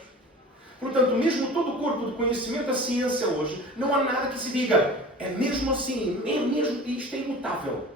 Portanto, mesmo todo o corpo de conhecimento da ciência hoje, não há nada que se diga, é mesmo assim, é mesmo, isto é imutável.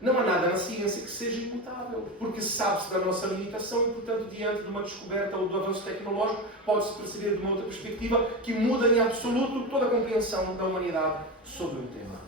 Não há nada na ciência que seja imutável, porque sabe-se da nossa limitação e, portanto, diante de uma descoberta ou do avanço tecnológico, pode-se perceber de uma outra perspectiva que muda em absoluto toda a compreensão da humanidade sobre o tema.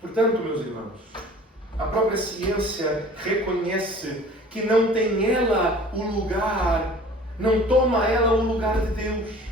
Portanto, meus irmãos, a própria ciência reconhece que não tem ela o lugar, não toma ela o lugar de Deus.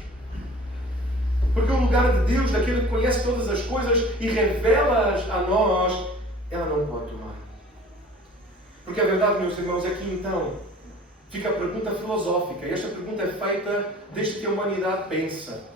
Porque o lugar de Deus, daquele que conhece todas as coisas e revela-as a nós, ela não pode tomar. Porque a verdade, meus irmãos, é que então fica a pergunta filosófica. E esta pergunta é feita desde que a humanidade pensa.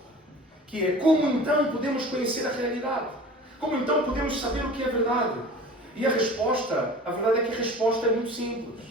Que é, como então podemos conhecer a realidade? Como então podemos saber o que é verdade? E a resposta, a verdade é que a resposta é muito simples.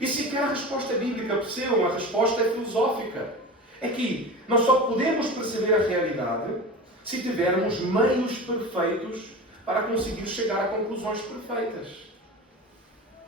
E sequer a resposta é bíblica, percebam, a resposta é filosófica. É que nós só podemos perceber a realidade se tivermos meios perfeitos para conseguir chegar a conclusões perfeitas.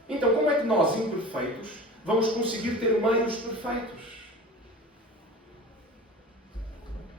Então, como é que nós, imperfeitos, vamos conseguir ter meios perfeitos?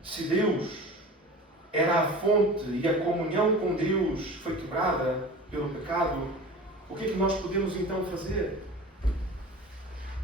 Se Deus era a fonte e a comunhão com Deus foi quebrada pelo pecado, o que é que nós podemos então fazer?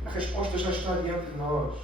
A resposta já está diante de nós.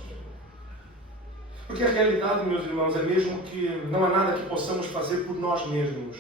Porque a realidade, meus irmãos, é mesmo que não há nada que possamos fazer por nós mesmos.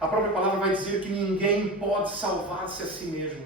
A própria palavra vai dizer que ninguém pode salvar-se a si mesmo.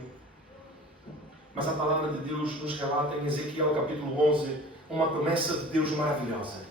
Mas a palavra de Deus nos relata em Ezequiel capítulo 11 uma promessa de Deus maravilhosa.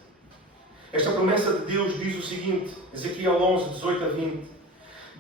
Esta promessa de Deus diz o seguinte, Ezequiel 11, 18 a 20.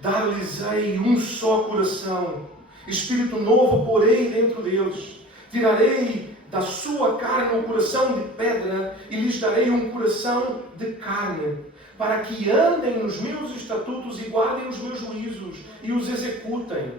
Dar-lhes-ei um só coração, espírito novo porei dentro deles. Tirarei da sua carne um coração de pedra e lhes darei um coração de carne, para que andem nos meus estatutos e guardem os meus juízos e os executem.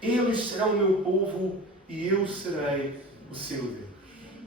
Eles serão o meu povo e eu serei o seu Deus.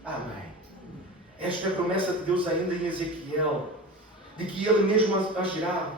Amém. Esta é a promessa de Deus ainda em Ezequiel, de que Ele mesmo agirá.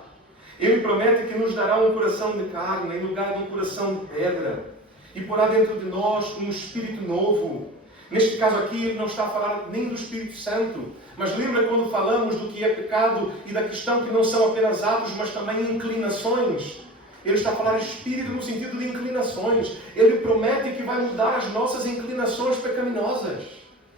Ele promete que nos dará um coração de carne em lugar de um coração de pedra e porá dentro de nós um espírito novo. Neste caso aqui, ele não está a falar nem do Espírito Santo, mas lembra quando falamos do que é pecado e da questão que não são apenas atos, mas também inclinações. Ele está a falar de espírito no sentido de inclinações. Ele promete que vai mudar as nossas inclinações pecaminosas.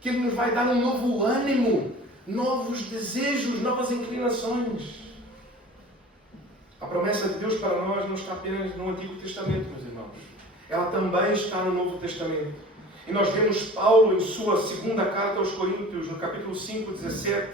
Que Ele nos vai dar um novo ânimo, novos desejos, novas inclinações. A promessa de Deus para nós não está apenas no Antigo Testamento, meus irmãos. Ela também está no Novo Testamento. E nós vemos Paulo, em sua segunda carta aos Coríntios, no capítulo 5, 17,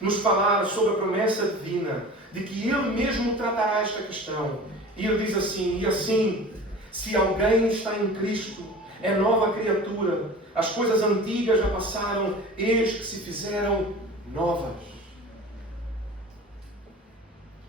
nos falar sobre a promessa divina, de que Ele mesmo tratará esta questão. E Ele diz assim, e assim, se alguém está em Cristo, é nova criatura, as coisas antigas já passaram, eis que se fizeram novas.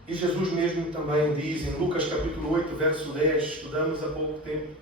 E Jesus mesmo também diz, em Lucas capítulo 8, verso 10, estudamos há pouco tempo,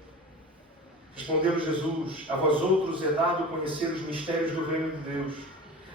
respondeu Jesus, a vós outros é dado conhecer os mistérios do reino de Deus.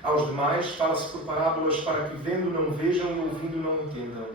Aos demais fala-se por parábolas para que vendo não vejam e ouvindo não entendam.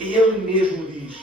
Ele mesmo diz,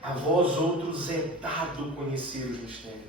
a vós outros é dado conhecer os mistérios.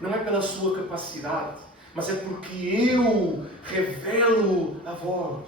Não é pela sua capacidade, mas é porque eu revelo a vós.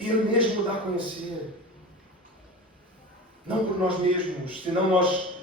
Ele mesmo dá a conhecer. Não por nós mesmos, senão nós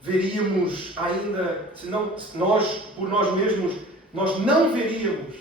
veríamos ainda, se nós, por nós mesmos, nós não veríamos,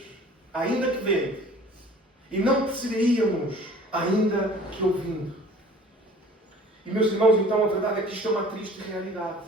ainda que vendo, e não perceberíamos, ainda que ouvindo. E, meus irmãos, então, a verdade é que isto é uma triste realidade.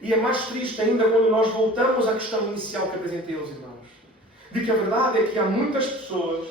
E é mais triste ainda quando nós voltamos à questão inicial que apresentei aos irmãos. De que a verdade é que há muitas pessoas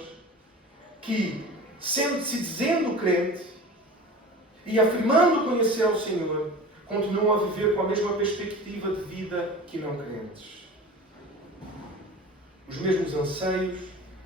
que, sendo-se dizendo crente, e afirmando conhecer ao Senhor, continuam a viver com a mesma perspectiva de vida que não crentes. Os mesmos anseios,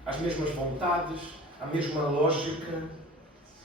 as mesmas vontades, a mesma lógica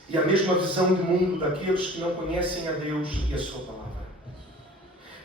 e a mesma visão de mundo daqueles que não conhecem a Deus e a sua palavra.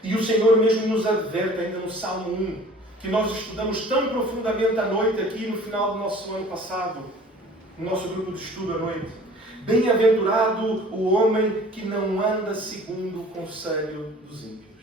E o Senhor mesmo nos adverte ainda no Salmo 1, que nós estudamos tão profundamente à noite aqui no final do nosso ano passado, no nosso grupo de estudo à noite. Bem-aventurado o homem que não anda segundo o conselho dos ímpios.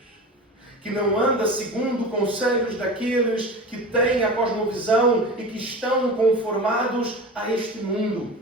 Que não anda segundo conselhos daqueles que têm a cosmovisão e que estão conformados a este mundo.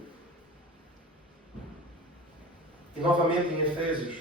E novamente em Efésios,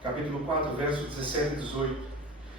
capítulo 4, versos 17 e 18.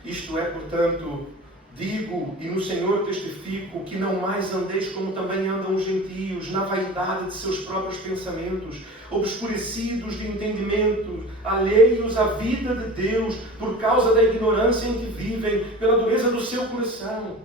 Isto é, portanto, digo e no Senhor testifico que não mais andeis como também andam os gentios, na vaidade de seus próprios pensamentos, obscurecidos de entendimento, alheios à vida de Deus, por causa da ignorância em que vivem, pela dureza do seu coração.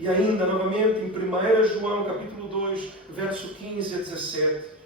E ainda, novamente, em 1 João, capítulo 2, verso 15 a 17.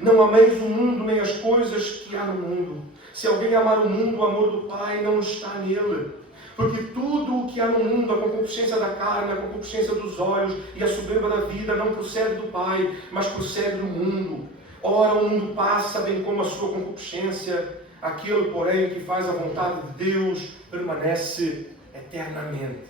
Não ameis o mundo nem as coisas que há no mundo. Se alguém amar o mundo, o amor do Pai não está nele. Porque tudo o que há no mundo, a concupiscência da carne, a concupiscência dos olhos e a soberba da vida, não procede do Pai, mas procede do mundo. Ora, o mundo passa, bem como a sua concupiscência. Aquele, porém, que faz a vontade de Deus, permanece eternamente.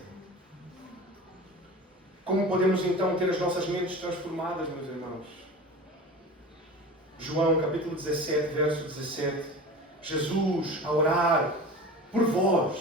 Como podemos, então, ter as nossas mentes transformadas, meus irmãos? João, capítulo 17, verso 17. Jesus, a orar por vós,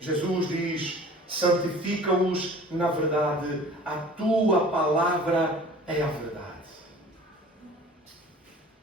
Jesus diz: santifica-os na verdade, a tua palavra é a verdade.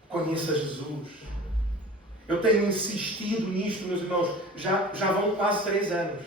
Conheça Jesus. Eu tenho insistido nisto, meus irmãos, já vão quase 3 anos.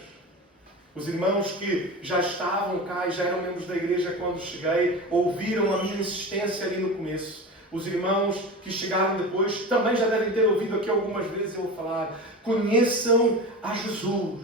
Os irmãos que já estavam cá e já eram membros da igreja quando cheguei, ouviram a minha insistência ali no começo. Os irmãos que chegaram depois também já devem ter ouvido aqui algumas vezes eu falar. Conheçam a Jesus.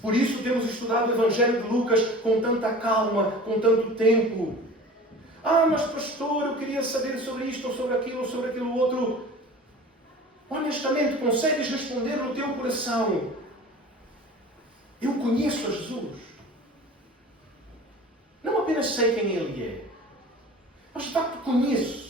Por isso temos estudado o Evangelho de Lucas com tanta calma, com tanto tempo. Ah, mas pastor, eu queria saber sobre isto, ou sobre aquilo outro. Honestamente, consegues responder no teu coração: eu conheço a Jesus. Não apenas sei quem Ele é, mas de facto conheço.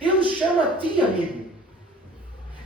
Ele chama a ti, amigo.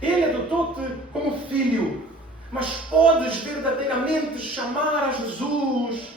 Ele adotou-te como filho. Mas podes verdadeiramente chamar a Jesus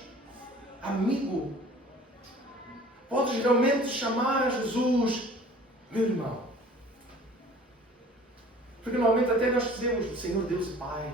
amigo? Podes realmente chamar a Jesus meu irmão? Porque normalmente até nós dizemos Senhor Deus e Pai.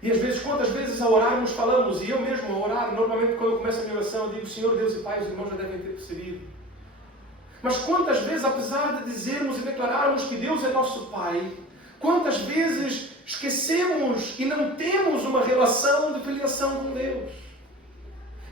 E às vezes, quantas vezes a orarmos falamos, e eu mesmo a orar, normalmente quando eu começo a minha oração, eu digo Senhor Deus e Pai, os irmãos já devem ter percebido. Mas quantas vezes, apesar de dizermos e declararmos que Deus é nosso Pai, quantas vezes esquecemos e não temos uma relação de filiação com Deus?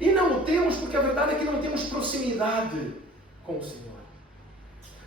E não o temos porque a verdade é que não temos proximidade com o Senhor.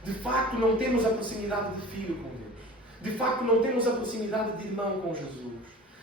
De facto, não temos a proximidade de filho com Deus. De facto, não temos a proximidade de irmão com Jesus.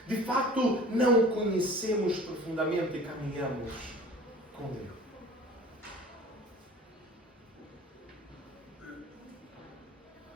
De facto, não o conhecemos profundamente e caminhamos com Deus.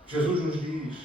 Jesus nos diz,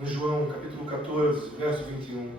em João capítulo 14, verso 21,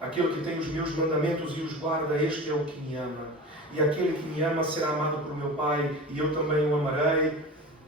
aquele que tem os meus mandamentos e os guarda, este é o que me ama. E aquele que me ama será amado por meu Pai, e eu também o amarei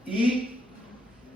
e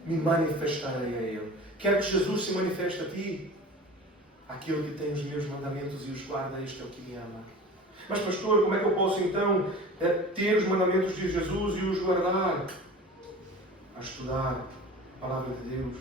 me manifestarei a Ele. Quer que Jesus se manifeste a ti? Aquele que tem os meus mandamentos e os guarda, este é o que me ama. Mas pastor, como é que eu posso então ter os mandamentos de Jesus e os guardar? A estudar a palavra de Deus.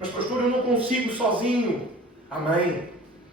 Mas pastor, eu não consigo sozinho. Amém.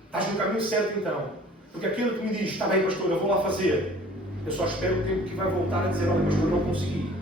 Estás no caminho certo então. Porque aquele que me diz, está bem pastor, eu vou lá fazer. Eu só espero o tempo que vai voltar a dizer, olha pastor, não consegui.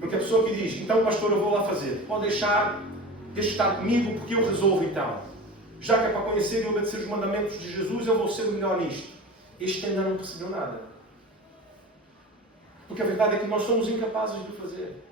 Porque a pessoa que diz, então pastor, eu vou lá fazer. Pode deixa estar comigo porque eu resolvo então. Já que é para conhecer e obedecer os mandamentos de Jesus, eu vou ser o melhor nisto. Este ainda não percebeu nada. Porque a verdade é que nós somos incapazes de fazer.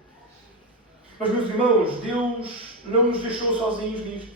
Mas, meus irmãos, Deus não nos deixou sozinhos nisto.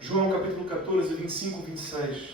João capítulo 14, 25 e 26.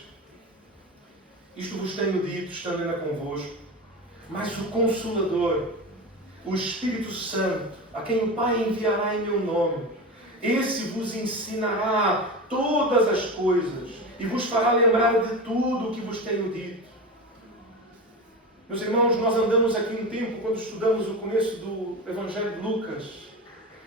Isto vos tenho dito, estando ainda convosco, mas o Consolador, o Espírito Santo, a quem o Pai enviará em meu nome, esse vos ensinará todas as coisas e vos fará lembrar de tudo o que vos tenho dito. Meus irmãos, nós andamos aqui um tempo, quando estudamos o começo do Evangelho de Lucas,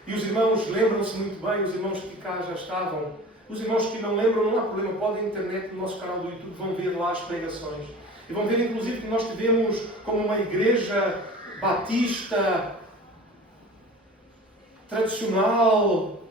e os irmãos lembram-se muito bem, os irmãos que cá já estavam. Os irmãos que não lembram, não há problema, podem ir na internet, no nosso canal do YouTube, vão ver lá as pregações. E vão ver inclusive que nós tivemos como uma igreja batista, tradicional,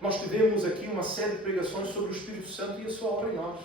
nós tivemos aqui uma série de pregações sobre o Espírito Santo e a sua obra em nós.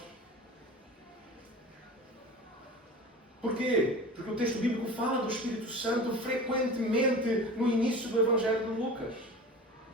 Porquê? Porque o texto bíblico fala do Espírito Santo frequentemente no início do Evangelho de Lucas.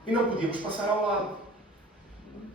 E não podíamos passar ao lado.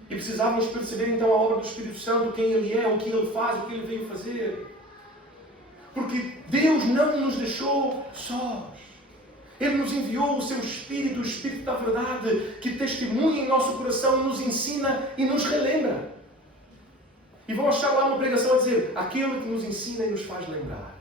E precisávamos perceber então a obra do Espírito Santo, quem Ele é, o que Ele faz, o que Ele veio fazer. Porque Deus não nos deixou sós. Ele nos enviou o seu Espírito, o Espírito da verdade, que testemunha em nosso coração, nos ensina e nos relembra. E vão achar lá uma pregação a dizer, aquele que nos ensina e nos faz lembrar.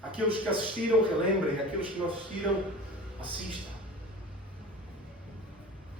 Aqueles que assistiram, relembrem. Aqueles que não assistiram, assistam.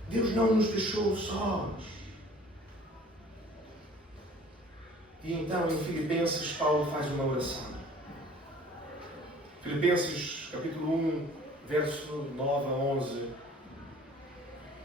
Deus não nos deixou sós. E então, em Filipenses, Paulo faz uma oração. Filipenses, capítulo 1, verso 9 a 11.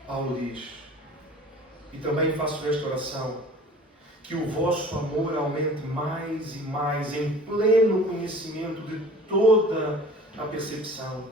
Paulo diz, e também faço esta oração, que o vosso amor aumente mais e mais em pleno conhecimento de toda a percepção,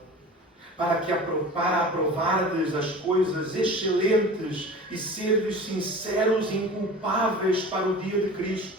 para aprovardes as coisas excelentes e serdes sinceros e inculpáveis para o dia de Cristo,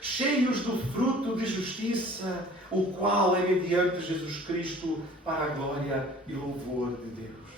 cheios do fruto de justiça, o qual é mediante Jesus Cristo para a glória e louvor de Deus.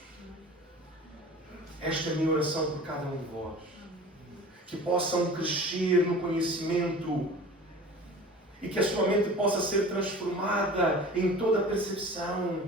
Esta é a minha oração por cada um de vós. Que possam crescer no conhecimento e que a sua mente possa ser transformada em toda a percepção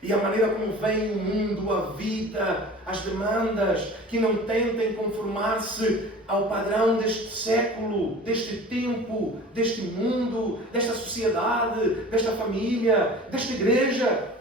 e a maneira como vem o mundo, a vida, as demandas, que não tentem conformar-se ao padrão deste século, deste tempo, deste mundo, desta sociedade, desta família, desta igreja,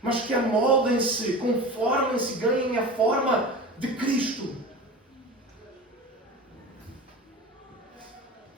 mas que amoldem-se, conformem-se, ganhem a forma de Cristo.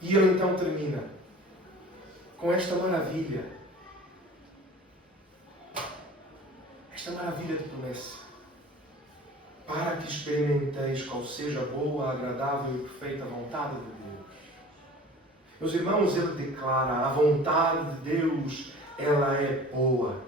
E ele então termina com esta maravilha. Esta maravilha de promessa. Para que experimenteis qual seja a boa, agradável e perfeita vontade de Deus. Meus irmãos, ele declara, a vontade de Deus, ela é boa.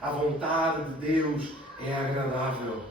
A vontade de Deus é agradável.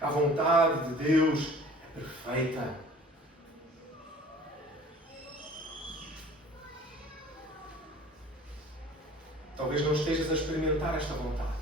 A vontade de Deus é perfeita. Talvez não estejas a experimentar esta vontade.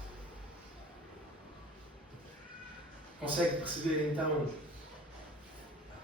Consegue perceber então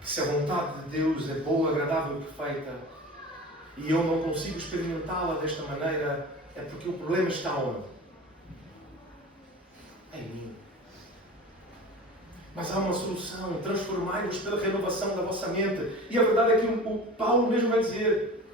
que se a vontade de Deus é boa, agradável e perfeita e eu não consigo experimentá-la desta maneira, é porque o problema está onde? É em mim. Mas há uma solução, transformai-vos pela renovação da vossa mente. E a verdade é que o Paulo mesmo vai dizer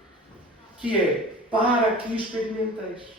que é para que experimenteis.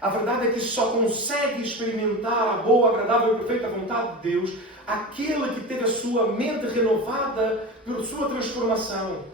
A verdade é que só consegue experimentar a boa, agradável e perfeita vontade de Deus aquele que teve a sua mente renovada pela sua transformação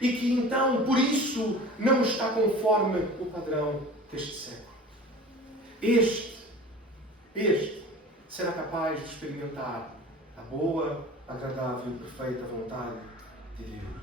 e que então, por isso, não está conforme o padrão deste século. Este será capaz de experimentar a boa, agradável e perfeita vontade de Deus.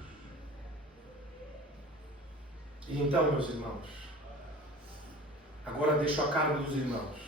E então, meus irmãos, agora deixo a cargo dos irmãos,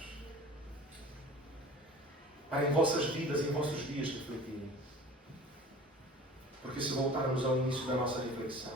para em vossas vidas, em vossos dias refletirem. Porque se voltarmos ao início da nossa reflexão,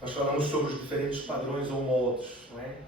nós falamos sobre os diferentes padrões ou moldes, não é?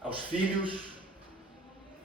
Aos filhos,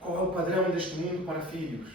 qual é o padrão deste mundo para filhos?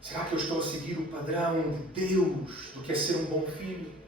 Será que eu estou a seguir o padrão de Deus do que é ser um bom filho?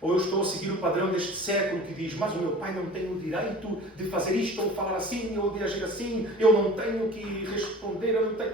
Ou eu estou a seguir o padrão deste século que diz, mas o meu pai não tem o direito de fazer isto, ou falar assim, ou de agir assim, eu não tenho que responder, eu não tenho...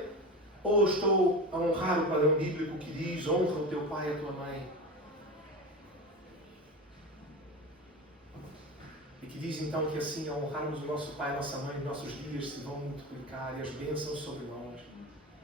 Ou estou a honrar o padrão bíblico que diz, honra o teu pai e a tua mãe. E que diz então que assim, ao honrarmos o nosso pai e a nossa mãe, nossos dias se vão multiplicar e as bênçãos sobre nós.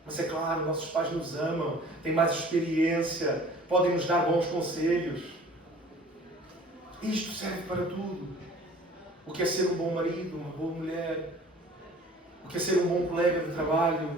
Mas é claro, nossos pais nos amam, têm mais experiência, podem nos dar bons conselhos. Isto serve para tudo. O que é ser um bom marido, uma boa mulher? O que é ser um bom colega de trabalho?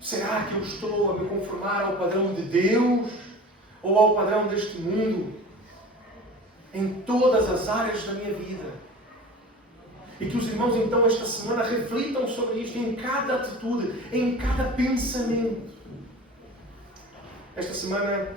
Será que eu estou a me conformar ao padrão de Deus ou ao padrão deste mundo? Em todas as áreas da minha vida. E que os irmãos então esta semana reflitam sobre isto em cada atitude, em cada pensamento. Esta semana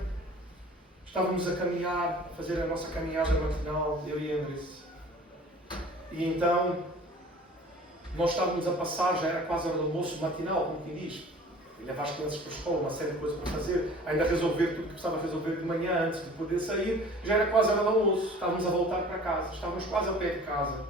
estávamos a caminhar, a fazer a nossa caminhada matinal, eu e a Andressa. E então, nós estávamos a passar, já era quase a hora do almoço matinal, como quem diz. Levar as crianças para a escola, uma série de coisas para fazer, ainda resolver tudo que precisava resolver de manhã antes de poder sair, já era quase a hora do almoço, estávamos a voltar para casa, estávamos quase ao pé de casa.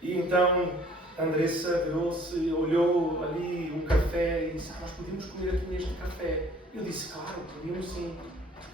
E então a Andressa virou-se, olhou ali um café e disse: nós podíamos comer aqui neste café. Eu disse: claro, podíamos sim.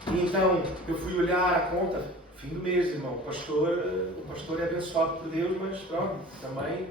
E então eu fui olhar a conta, fim do mês, irmão, o pastor é abençoado por Deus, mas pronto, também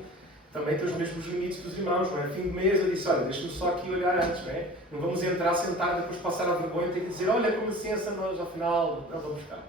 tem os mesmos limites dos irmãos, não é? Fim de mês eu disse: olha, deixa-me só aqui olhar antes, não é? Não vamos entrar, sentar, depois passar a vergonha e ter que dizer: olha, com licença, nós afinal não vamos ficar.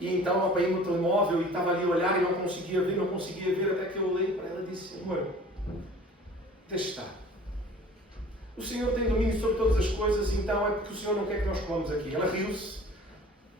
E então apanhei o meu telemóvel e estava ali a olhar e não conseguia ver, até que eu olhei para ela e disse: amor, deixa estar. O Senhor tem domínio sobre todas as coisas, então é porque o Senhor não quer que nós comamos aqui. Ela riu-se: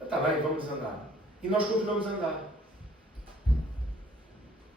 está bem, vamos andar. E nós continuamos a andar.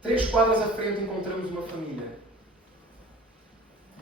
3 quadras à frente encontramos uma família.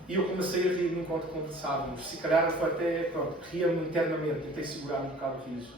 E eu comecei a rir enquanto conversávamos. Se calhar foi até, pronto, ria-me internamente, tentei segurar um bocado o riso.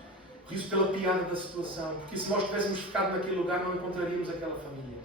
Riso pela piada da situação. Porque se nós tivéssemos ficado naquele lugar, não encontraríamos aquela família.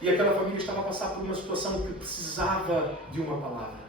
E aquela família estava a passar por uma situação que precisava de uma palavra.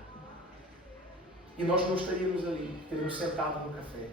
E nós não estaríamos ali, estaríamos sentados no café.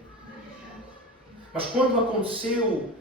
Mas quando aconteceu,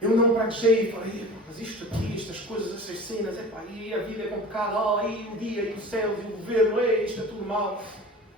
eu não praguejei e falei: mas isto aqui, estas coisas, estas cenas, e a vida é complicada, e o dia, e o céu, e o governo, isto é tudo mal.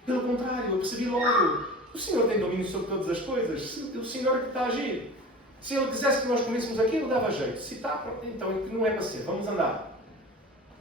Pelo contrário, eu percebi logo: o Senhor tem domínio sobre todas as coisas, o Senhor é que está a agir. Se Ele quisesse que nós comêssemos aquilo, dava jeito. Se está, então não é para ser, vamos andar.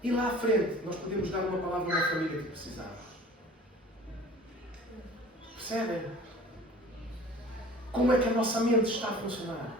E lá à frente, nós podemos dar uma palavra a uma família que precisamos. Percebem? Como é que a nossa mente está a funcionar?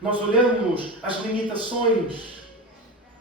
Nós olhamos as limitações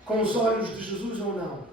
com os olhos de Jesus ou não?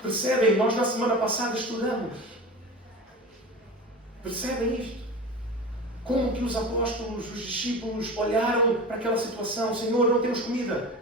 Percebem? Nós na semana passada estudamos. Percebem isto? Como que os apóstolos, os discípulos olharam para aquela situação: Senhor, não temos comida.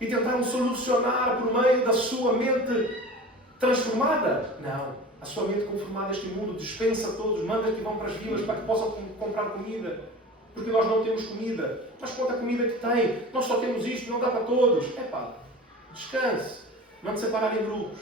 E tentaram solucionar por meio da sua mente transformada? Não. A sua mente conformada a este mundo dispensa todos, manda que vão para as vilas para que possam comprar comida. Porque nós não temos comida. Mas quanta comida que tem? Nós só temos isto, não dá para todos. Descanse. Não te separar em grupos.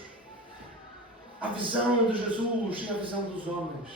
A visão de Jesus e a visão dos homens.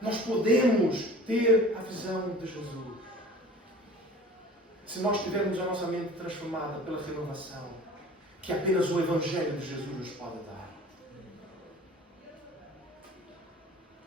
Nós podemos ter a visão de Jesus. Se nós tivermos a nossa mente transformada pela renovação que apenas o Evangelho de Jesus nos pode dar.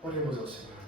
Oremos ao Senhor.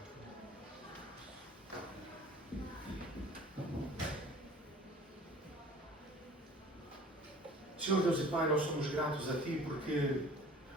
Senhor Deus e Pai, nós somos gratos a Ti porque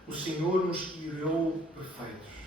o Senhor nos criou perfeitos.